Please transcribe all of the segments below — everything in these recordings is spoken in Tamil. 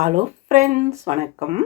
ஹலோ ஃப்ரெண்ட்ஸ், வணக்கம்.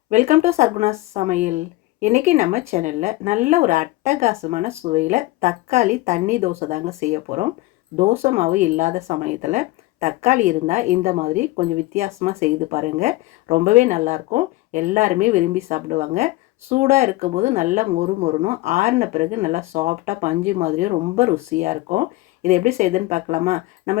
வெல்கம் டு சர்குணாஸ் சமையல். இன்றைக்கி நம்ம சேனலில் நல்ல ஒரு அட்டகாசமான சுவையில் தக்காளி தண்ணி தோசை தாங்க செய்ய போகிறோம். தோசை மாவு இல்லாத சமயத்தில் தக்காளி இருந்தால் இந்த மாதிரி கொஞ்சம் வித்தியாசமாக செய்து பாருங்கள். ரொம்பவே நல்லாயிருக்கும். எல்லாருமே விரும்பி சாப்பிடுவாங்க. சூடாக இருக்கும்போது நல்லா மொறு மொறுனும், ஆறின பிறகு நல்லா சாஃப்டாக பஞ்சு மாதிரியும் ரொம்ப ருசியாக இருக்கும். இதை எப்படி செய்யுதுன்னு பார்க்கலாமா? நம்ம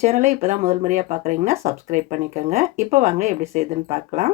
சேனலை இப்போ தான் முதல் முறையாக பார்க்குறீங்கன்னா சப்ஸ்கிரைப் பண்ணிக்கோங்க. இப்போ வாங்க எப்படி செய்யுதுன்னு பார்க்கலாம்.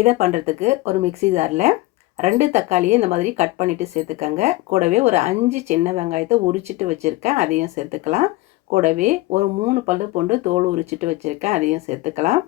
இதை பண்ணுறதுக்கு ஒரு மிக்ஸி ஜாரில் 2 தக்காளியை இந்த மாதிரி கட் பண்ணிவிட்டு சேர்த்துக்கோங்க. கூடவே ஒரு 5 சின்ன வெங்காயத்தை உரிச்சிட்டு வச்சுருக்கேன், அதையும் சேர்த்துக்கலாம். கூடவே ஒரு 3 பல்லு பூண்டு தோல் உரிச்சிட்டு வச்சுருக்கேன், அதையும் சேர்த்துக்கலாம்.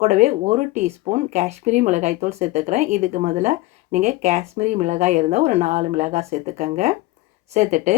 கூடவே 1 டீஸ்பூன் காஷ்மீரி மிளகாய் தூள் சேர்த்துக்கிறேன். இதுக்கு முதல்ல நீங்கள் காஷ்மீரி மிளகாய் இருந்தால் ஒரு 4 மிளகாய் சேர்த்துக்கோங்க. சேர்த்துட்டு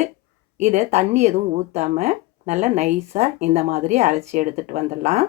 இதை தண்ணி எதுவும் ஊற்றாமல் நல்லா நைஸாக இந்த மாதிரி அரைச்சி எடுத்துகிட்டு வந்துடலாம்.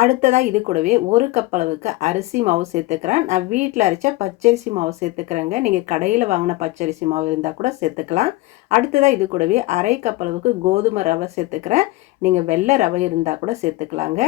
அடுத்ததாக இது கூடவே 1 கப் அளவுக்கு அரிசி மாவு சேர்த்துக்கிறேன். நான் வீட்டில் அரைச்ச பச்சரிசி மாவு சேர்த்துக்கிறேங்க. நீங்கள் கடையில் வாங்கின பச்சரிசி மாவு இருந்தால் கூட சேர்த்துக்கலாம். அடுத்ததாக இது கூடவே 1/2 கப் அளவுக்கு கோதுமை ரவை சேர்த்துக்கிறேன். நீங்கள் வெள்ளை ரவை இருந்தால் கூட சேர்த்துக்கலாங்க.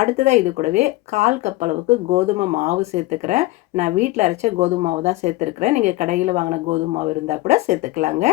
அடுத்ததாக இது கூடவே 1/4 கப் அளவுக்கு கோதுமை மாவு சேர்த்துக்கிறேன். நான் வீட்டில் அரைச்ச கோதுமை மாவு தான் சேர்த்துருக்குறேன். நீங்கள் கடையில் வாங்கின கோதுமை மாவு இருந்தால் கூட சேர்த்துக்கலாங்க.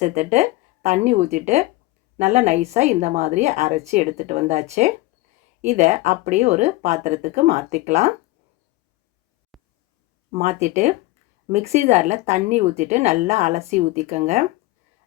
சேர்த்துட்டு தண்ணி ஊற்றிட்டு நல்லா நைஸாக இந்த மாதிரி அரைச்சி எடுத்துகிட்டு வந்தாச்சு. இதை அப்படியே ஒரு பாத்திரத்துக்கு மாற்றிக்கலாம். மாற்றிட்டு மிக்ஸி ஜாரில் தண்ணி ஊற்றிட்டு நல்லா அலசி ஊற்றிக்கோங்க.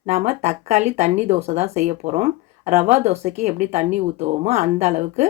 நாம் தக்காளி தண்ணி தோசை தான் செய்ய போகிறோம். ரவா தோசைக்கு எப்படி தண்ணி ஊற்றுவோமோ அந்த அளவுக்கு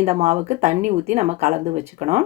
இந்த மாவுக்கு தண்ணி ஊற்றி நம்ம கலந்து வச்சுக்கணும்.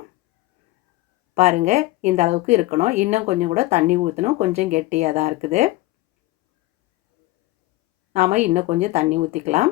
பாருங்கள், இந்த அளவுக்கு இருக்கணும். இன்னும் கொஞ்சம் கூட தண்ணி ஊற்றணும். கொஞ்சம் கெட்டியாக தான் இருக்குது. நாம் இன்னும் கொஞ்சம் தண்ணி ஊற்றிக்கலாம்.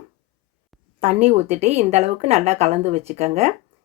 தண்ணி ஊற்றிட்டு இந்த அளவுக்கு நல்லா கலந்து வச்சுக்கோங்க.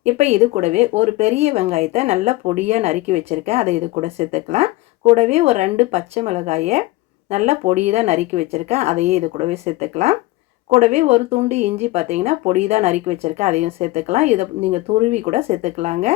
இப்போ இது கூடவே ஒரு பெரிய வெங்காயத்தை நல்லா பொடியாக நறுக்கி வச்சுருக்கேன், அதை இது கூட சேர்த்துக்கலாம். கூடவே ஒரு 2 பச்சை மிளகாயை நல்லா பொடியாக நறுக்கி வச்சுருக்கேன், அதையே இது கூடவே சேர்த்துக்கலாம். கூடவே ஒரு துண்டு இஞ்சி பார்த்தீங்கன்னா பொடியாக நறுக்கி வச்சுருக்கேன், அதையும் சேர்த்துக்கலாம். இதை நீங்கள் துருவி கூட சேர்த்துக்கலாங்க.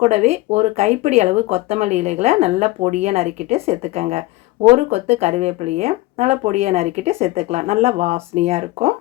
கூடவே ஒரு கைப்பிடி அளவு கொத்தமல்லி இலைகளை நல்லா பொடியாக நறுக்கிட்டு சேர்த்துக்கோங்க. ஒரு கொத்து கருவேப்பிலையை நல்லா பொடியாக நறுக்கிட்டு சேர்த்துக்கலாம். நல்லா வாசனையாக இருக்கும்.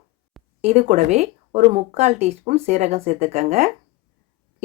இது கூடவே ஒரு 3/4 டீஸ்பூன் சீரகம் சேர்த்துக்கோங்க.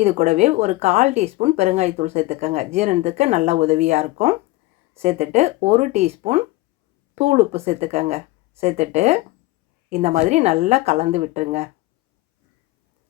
இது கூடவே ஒரு 1/4 டீஸ்பூன் பெருங்காயத்தூள் சேர்த்துக்கோங்க. ஜீரணத்துக்கு நல்லா உதவியாக இருக்கும். சேர்த்துட்டு 1 டீஸ்பூன் தூள் உப்பு சேர்த்துக்கோங்க. சேர்த்துட்டு இந்த மாதிரி நல்லா கலந்து விட்டுருங்க.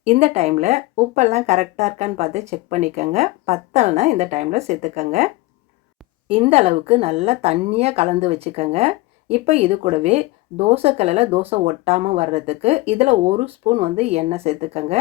இந்த டைமில் உப்பெல்லாம் கரெக்டாக இருக்கான்னு பார்த்து செக் பண்ணிக்கோங்க. பத்தலைன்னா இந்த டைமில் சேர்த்துக்கோங்க. இந்த அளவுக்கு நல்லா தண்ணியாக கலந்து வச்சுக்கோங்க. இப்போ இது கூடவே தோசைக்கல்லில் தோசை ஒட்டாமல் வர்றதுக்கு இதில் 1 ஸ்பூன் எண்ணெய் சேர்த்துக்கோங்க.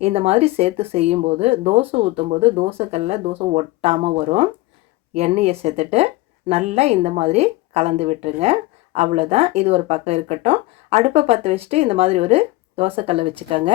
இந்த மாதிரி சேர்த்து செய்யும்போது தோசை ஊற்றும்போது தோசைக்கல்லில் தோசை ஒட்டாமல் வரும். எண்ணெயை சேர்த்துட்டு நல்லா இந்த மாதிரி கலந்து விட்டுருங்க. அவ்வளோதான். இது ஒரு பக்கம் இருக்கட்டும். அடுப்பை பற்ற வச்சுட்டு இந்த மாதிரி ஒரு தோசைக்கல்லை வச்சுக்கோங்க.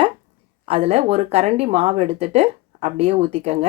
அதில் ஒரு கரண்டி மாவு எடுத்துட்டு அப்படியே ஊற்றிக்கோங்க.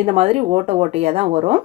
இந்த மாதிரி ஓட்டை ஓட்டையாக தான் வரும்.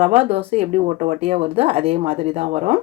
ரவா தோசை எப்படி ஓட்டை ஓட்டையாக வருதோ அதே மாதிரி தான் வரும்.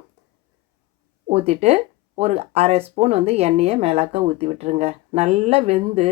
ஊற்றிட்டு ஒரு 1/2 ஸ்பூன் எண்ணெயை மேலாக்க ஊற்றி விட்டுருங்க. நல்லா வெந்து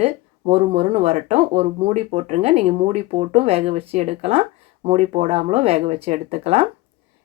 மொறு மொறுன்னு வரட்டும். ஒரு மூடி போட்டுருங்க. நீங்கள் மூடி போட்டும் வேக வச்சு எடுக்கலாம், மூடி போடாமலும் வேக வச்சு எடுத்துக்கலாம்.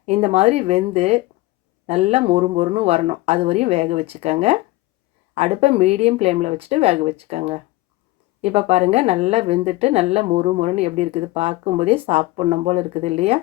இந்த மாதிரி வெந்து நல்லா மொறு மொறுன்னு வரணும், அது வரையும் வேக வச்சுக்கோங்க. அடுப்பை மீடியம் ஃப்ளேமில் வச்சுட்டு வேக வச்சுக்கோங்க. இப்போ பாருங்கள், நல்லா வெந்துட்டு நல்லா மொறு மொறுன்னு எப்படி இருக்குது, பார்க்கும்போதே சாப்பிட்ணும் போல் இருக்குது இல்லையா?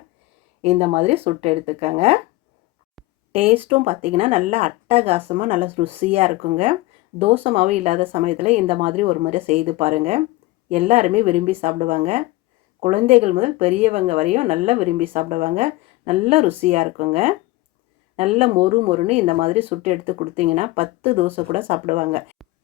இந்த மாதிரி சுட்டு எடுத்துக்கோங்க. டேஸ்ட்டும் பார்த்திங்கன்னா நல்லா அட்டகாசமாக நல்லா ருசியாக இருக்குங்க. தோசை மாவு இல்லாத சமயத்தில் இந்த மாதிரி ஒரு முறை செய்து பாருங்கள். எல்லாருமே விரும்பி சாப்பிடுவாங்க. குழந்தைகள் முதல் பெரியவங்க வரையும் நல்லா விரும்பி சாப்பிடுவாங்க. நல்ல ருசியாக இருக்குங்க. நல்ல மொறு மொறுன்னு இந்த மாதிரி சுட்டு எடுத்து கொடுத்தீங்கன்னா 10 தோசை கூட சாப்பிடுவாங்க.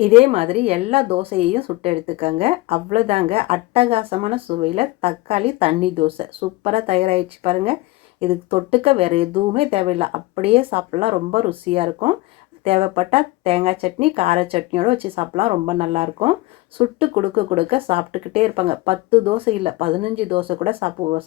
இதே மாதிரி எல்லா தோசையையும் சுட்டு எடுத்துக்கோங்க. அவ்வளோதாங்க, அட்டகாசமான சுவையில் தக்காளி தண்ணி தோசை சூப்பராக தயாராகிடுச்சு பாருங்கள். இதுக்கு தொட்டுக்க வேறு எதுவுமே தேவையில்லை, அப்படியே சாப்பிட்லாம். ரொம்ப ருசியாக இருக்கும். தேவைப்பட்டால் தேங்காய் சட்னி கார சட்னியோடு வச்சு சாப்பிட்லாம், ரொம்ப நல்லாயிருக்கும். சுட்டு கொடுக்க சாப்பிட்டுக்கிட்டே இருப்பாங்க. 10 தோசை இல்லை 15 தோசை கூட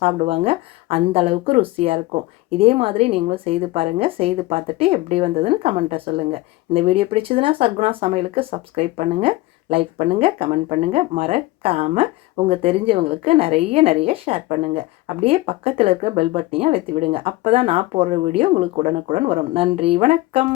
சாப்பிடுவாங்க. அந்த அளவுக்கு ருசியாக இருக்கும். இதே மாதிரி நீங்களும் செய்து பாருங்கள். செய்து பார்த்துட்டு எப்படி வந்ததுன்னு கமெண்ட்டை சொல்லுங்கள். இந்த வீடியோ பிடிச்சதுன்னா சர்குணா சமையலுக்கு சப்ஸ்கிரைப் பண்ணுங்கள், லைக் பண்ணுங்கள், கமெண்ட் பண்ணுங்கள். மறக்காமல் உங்கள் தெரிஞ்சவங்களுக்கு நிறைய ஷேர் பண்ணுங்கள். அப்படியே பக்கத்தில் இருக்கிற பெல் பட்டனையும் அழுத்தி விடுங்க. அப்போ தான் நான் போடுற வீடியோ உங்களுக்கு உடனுக்குடன் வரும். நன்றி, வணக்கம்.